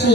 আছে।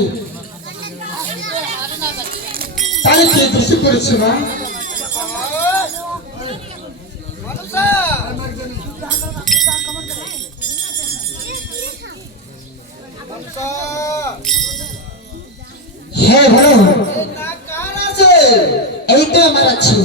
তাহলে কে দোষী করেছে মা? হ্যাঁ বলো। এই তো আমার আছে।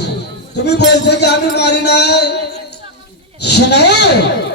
তুমি বলছো যে আমি মারি নাই? শোনো,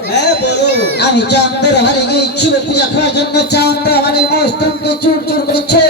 হ্যাঁ বলো। আমি চাঁদের হারে গিয়েছিল পূজা করার জন্য। চাঁদ আমার মস্তকে চুর চুর করেছে।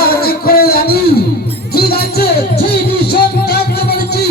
আজ করে আমি ঠিক আছে দেবী সন্তানকে বলেছি,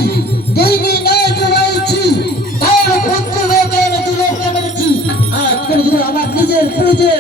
দেবী নয় বলেছি, তার পুত্র লোকের দুলোকে বলেছি। আজ করে যদি আমার নিজের পুজো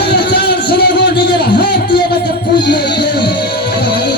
আমার চার সরব নিজের হাত দিয়ে আমাকে পুজো আমি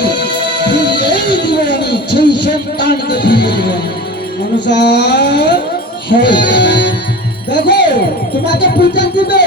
ফিরিয়েই দিব। আমি সেই সন্তানকে ফিরিয়ে দিব। মনসা দেখো তোমাকে পূজা দিবে,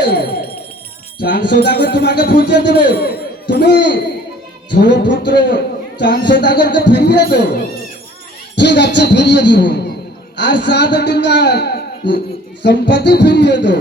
400 সৌদাগর তোমাকে পৌঁছে দেবে। তুমি ছোট পুত্র 400 সৌদাগরকে ফিরিয়ে দো। ঠিক আছে ফিরিয়ে দিব। আর 7 ডিঙ্গা সম্পত্তি ফিরিয়ে দো।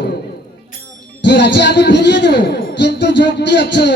ঠিক আছে আমি ফিরিয়ে দেব, কিন্তু যুক্তি আছে।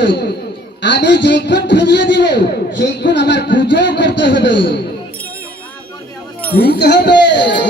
আমি যেক্ষণ ফিরিয়ে দিব সেইক্ষণ আমার পুজো করতে হবে। ঠিক হবে,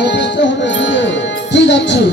অবশ্য হবে। ঠিক আছে।